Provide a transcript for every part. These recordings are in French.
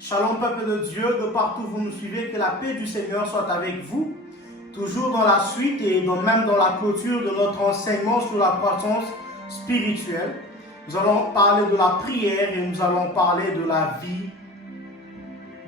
Shalom peuple de Dieu, de partout où vous nous suivez, que la paix du Seigneur soit avec vous. Toujours dans la suite et même dans la clôture de notre enseignement sur la croissance spirituelle. Nous allons parler de la prière et nous allons parler de la vie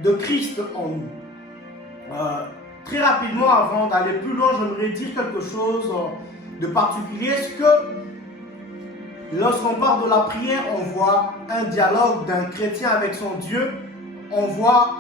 de Christ en nous. Très rapidement, avant d'aller plus loin, j'aimerais dire quelque chose de particulier. Est-ce que lorsqu'on parle de la prière, on voit un dialogue d'un chrétien avec son Dieu? On voit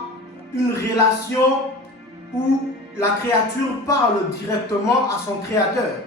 une relation où la créature parle directement à son créateur.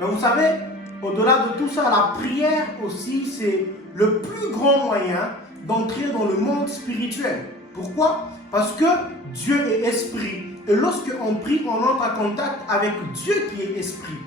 Mais vous savez, au-delà de tout ça, la prière aussi, c'est le plus grand moyen d'entrer dans le monde spirituel. Pourquoi? Parce que Dieu est esprit. Et lorsqu'on prie, on entre en contact avec Dieu qui est esprit.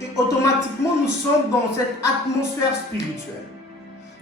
Et automatiquement, nous sommes dans cette atmosphère spirituelle.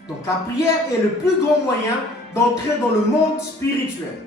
Donc la prière est le plus grand moyen d'entrer dans le monde spirituel.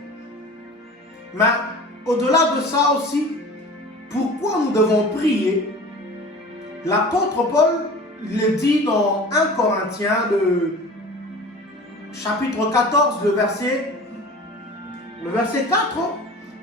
Mais au-delà de ça aussi, pourquoi nous devons prier? L'apôtre Paul le dit dans 1 Corinthiens, le chapitre 14, le verset 4,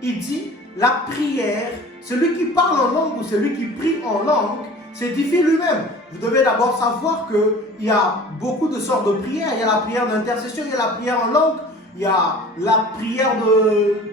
il dit, la prière, celui qui parle en langue ou celui qui prie en langue, s'édifie lui-même. Vous devez d'abord savoir qu'il y a beaucoup de sortes de prières. Il y a la prière d'intercession, il y a la prière en langue, il y a la prière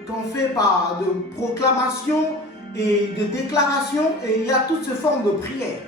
qu'on fait par de proclamation et de déclaration, et il y a toutes ces formes de prières.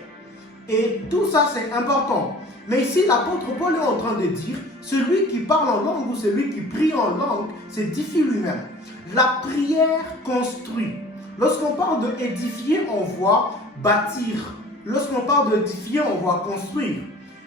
Et tout ça, c'est important. Mais ici, l'apôtre Paul est en train de dire, celui qui parle en langue ou celui qui prie en langue, s'édifie lui-même. La prière construit. Lorsqu'on parle d'édifier, on voit bâtir. Lorsqu'on parle d'édifier, on voit construire.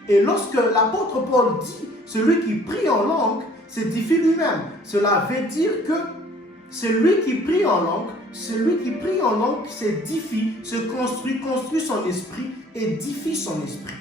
Et lorsque l'apôtre Paul dit, celui qui prie en langue, s'édifie lui-même. Cela veut dire que celui qui prie en langue s'édifie, se construit son esprit, édifie son esprit.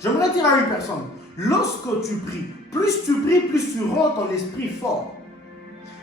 J'aimerais dire à une personne, lorsque tu pries, plus tu rends ton esprit fort.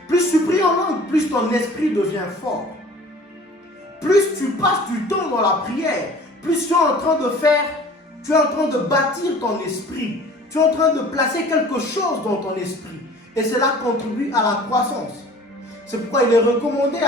Plus tu pries en langue, plus ton esprit devient fort. Plus tu passes du temps dans la prière, plus tu es en train de bâtir ton esprit. Tu es en train de placer quelque chose dans ton esprit. Et cela contribue à la croissance. C'est pourquoi il est recommandé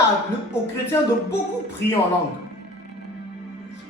aux chrétiens de beaucoup prier en langue.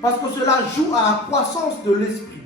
Parce que cela joue à la croissance de l'esprit.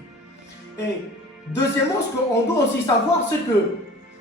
Et deuxièmement, ce qu'on doit aussi savoir, c'est que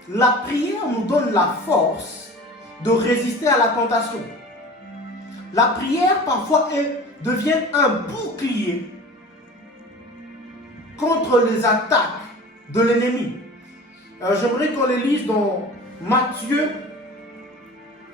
la prière nous donne la force de résister à la tentation. La prière, parfois, devient un bouclier contre les attaques de l'ennemi. J'aimerais qu'on les lise dans Matthieu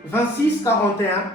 26, 41.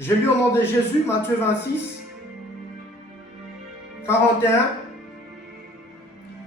J'ai lu au nom de Jésus, Matthieu 26, 41.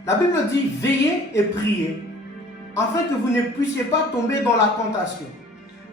La Bible dit, veillez et priez, afin que vous ne puissiez pas tomber dans la tentation.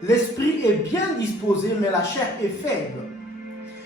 L'esprit est bien disposé, mais la chair est faible.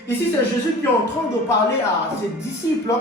Ici, c'est Jésus qui est en train de parler à ses disciples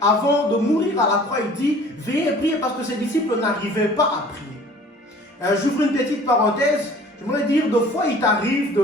avant de mourir à la croix. Il dit, veillez et priez, parce que ses disciples n'arrivaient pas à prier. J'ouvre une petite parenthèse. J'aimerais dire, deux fois, il t'arrive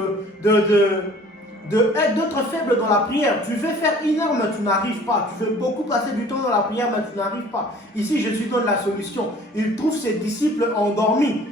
d'être faible dans la prière. Tu veux faire 1 heure, mais tu n'arrives pas. Tu veux beaucoup passer du temps dans la prière, mais tu n'arrives pas. Ici, Jésus donne la solution. Il trouve ses disciples endormis.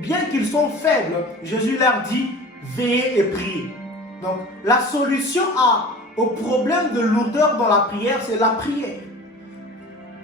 Bien qu'ils sont faibles, Jésus leur dit, veillez et priez. Donc, la solution au problème de lourdeur dans la prière, c'est la prière.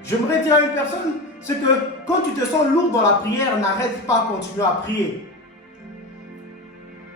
J'aimerais dire à une personne, c'est que quand tu te sens lourd dans la prière, n'arrête pas, continue à prier.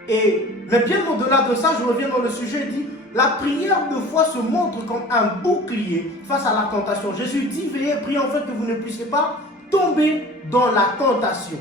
Mais bien au-delà de ça, je reviens dans le sujet, dit, la prière de foi se montre comme un bouclier face à la tentation. Jésus dit, veillez et priez en fait que vous ne puissiez pas tomber dans la tentation.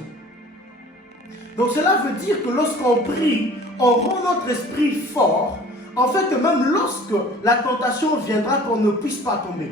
Donc cela veut dire que lorsqu'on prie, on rend notre esprit fort, en fait que même lorsque la tentation viendra, qu'on ne puisse pas tomber.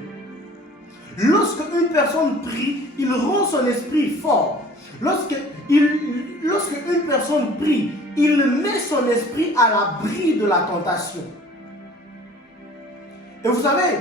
Lorsque une personne prie, il rend son esprit fort. Lorsque une personne prie, il met son esprit à l'abri de la tentation. Et vous savez,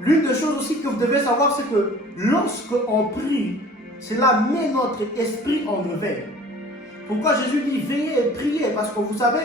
l'une des choses aussi que vous devez savoir, c'est que lorsqu'on prie, cela met notre esprit en éveil. Pourquoi Jésus dit veillez et priez? Parce que vous savez,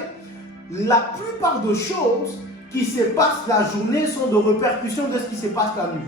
la plupart des choses qui se passent la journée sont de répercussions de ce qui se passe la nuit.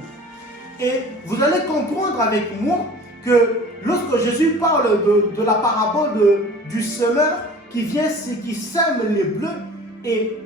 Et vous allez comprendre avec moi que lorsque Jésus parle de la parabole du semeur qui vient, qui sème les bleus, et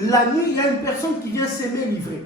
la nuit, il y a une personne qui vient s'aimer livrer.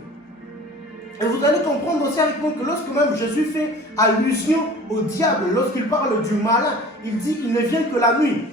Et vous allez comprendre aussi avec moi que lorsque même Jésus fait allusion au diable, lorsqu'il parle du malin, il dit qu'il ne vient que la nuit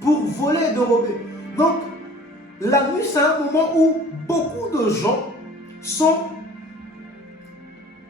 pour voler et dérober. Donc, la nuit, c'est un moment où beaucoup de gens sont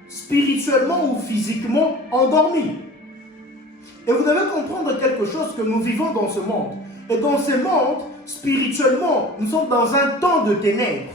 spirituellement ou physiquement endormis. Et vous devez comprendre quelque chose, que nous vivons dans ce monde. Et dans ce monde, spirituellement, nous sommes dans un temps de ténèbres.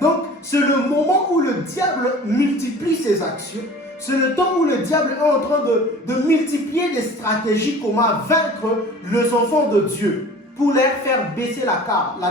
Donc, c'est le moment où le diable multiplie ses actions. C'est le temps où le diable est en train de multiplier des stratégies comment vaincre les enfants de Dieu pour leur faire baisser la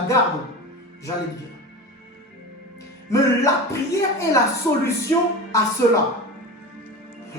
garde, j'allais dire. Mais la prière est la solution à cela.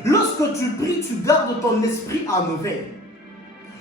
Lorsque tu pries, tu gardes ton esprit à merveille.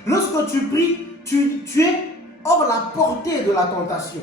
Lorsque tu pries, tu es hors la portée de la tentation.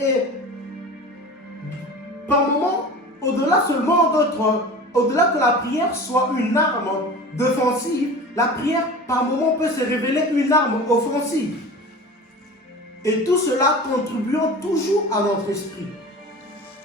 Et par moment, au-delà que la prière soit une arme défensive, la prière par moment peut se révéler une arme offensive. Et tout cela contribuant toujours à notre esprit.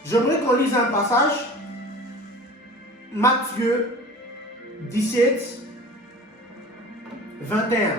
J'aimerais qu'on lise un passage, Matthieu 17, 21.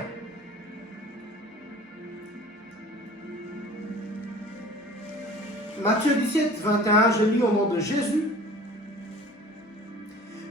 Matthieu 17, 21, je lis au nom de Jésus.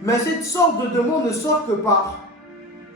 Mais cette sorte de démon ne sort que par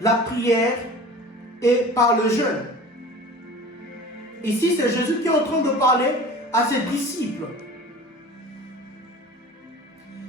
la prière et par le jeûne. Ici, c'est Jésus qui est en train de parler à ses disciples.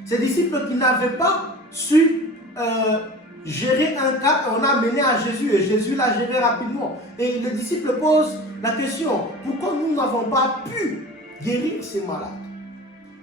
Ces disciples qui n'avaient pas su gérer un cas, on a mené à Jésus et Jésus l'a géré rapidement. Et les disciples posent la question, pourquoi nous n'avons pas pu guérir ces malades?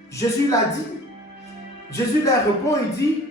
Jésus l'a dit. Jésus leur répond, il dit,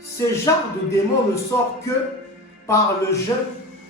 ces genres de démons ne sortent que par le jeûne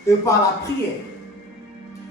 et par la prière.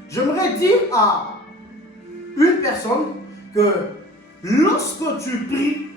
J'aimerais dire à une personne que lorsque tu pries,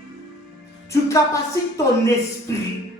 tu capacites ton esprit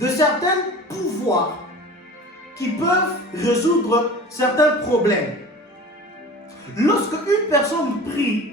de certains pouvoirs qui peuvent résoudre certains problèmes. Lorsque une personne prie,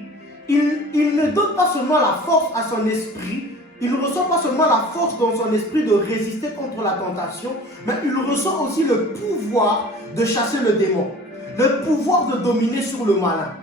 il ne donne pas seulement la force à son esprit, il ne ressent pas seulement la force dans son esprit de résister contre la tentation, mais il ressent aussi le pouvoir de chasser le démon, le pouvoir de dominer sur le malin.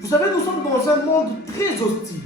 Vous savez, nous sommes dans un monde très hostile.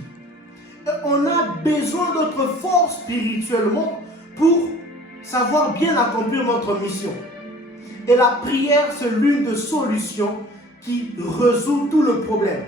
Et on a besoin de notre force spirituellement pour savoir bien accomplir notre mission. Et la prière, c'est l'une des solutions qui résout tout le problème.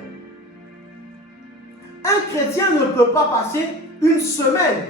Un chrétien ne peut pas passer une semaine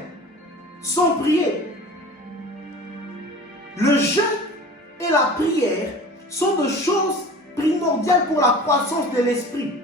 sans prier. Le jeûne et la prière sont des choses primordiales pour la croissance de l'esprit.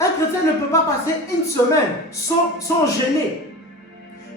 Un chrétien ne peut pas passer une semaine sans jeûner.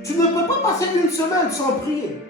Tu ne peux pas passer une semaine sans prier.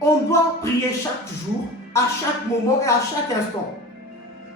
On doit prier chaque jour, à chaque moment et à chaque instant.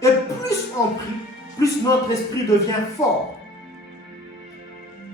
Et plus on prie, plus notre esprit devient fort.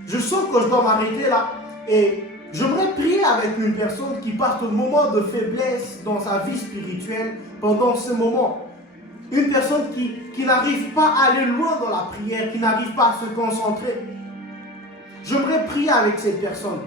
Je sens que je dois m'arrêter là et j'aimerais prier avec une personne qui passe un moment de faiblesse dans sa vie spirituelle pendant ce moment. Une personne qui n'arrive pas à aller loin dans la prière, qui n'arrive pas à se concentrer. J'aimerais prier avec cette personne.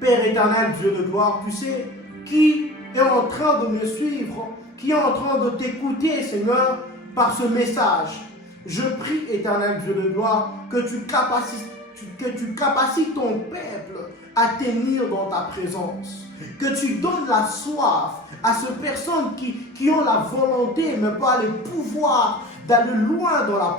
Père éternel, Dieu de gloire, tu sais qui est en train de me suivre, qui est en train de t'écouter, Seigneur, par ce message. Je prie, éternel Dieu de gloire, que tu capacites ton peuple à tenir dans ta présence. Que tu donnes la soif à ces personnes qui ont la volonté, mais pas le pouvoir d'aller loin dans la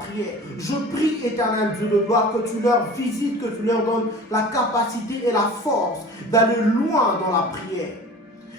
prière. Je prie, éternel Dieu de gloire, que tu leur visites, que tu leur donnes la capacité et la force d'aller loin dans la prière.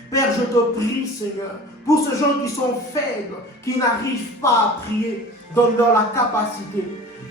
Père, je te prie, Seigneur, pour ces gens qui sont faibles, qui n'arrivent pas à prier, donne-leur la capacité,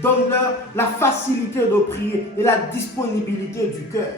donne-leur la facilité de prier et la disponibilité du cœur.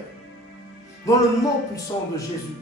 Dans le nom puissant de Jésus,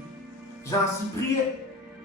j'ai ainsi prié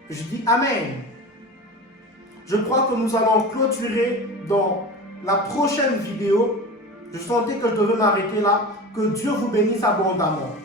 Je dis Amen. Je crois que nous allons clôturer dans la prochaine vidéo. Je sentais que je devais m'arrêter là. Que Dieu vous bénisse abondamment.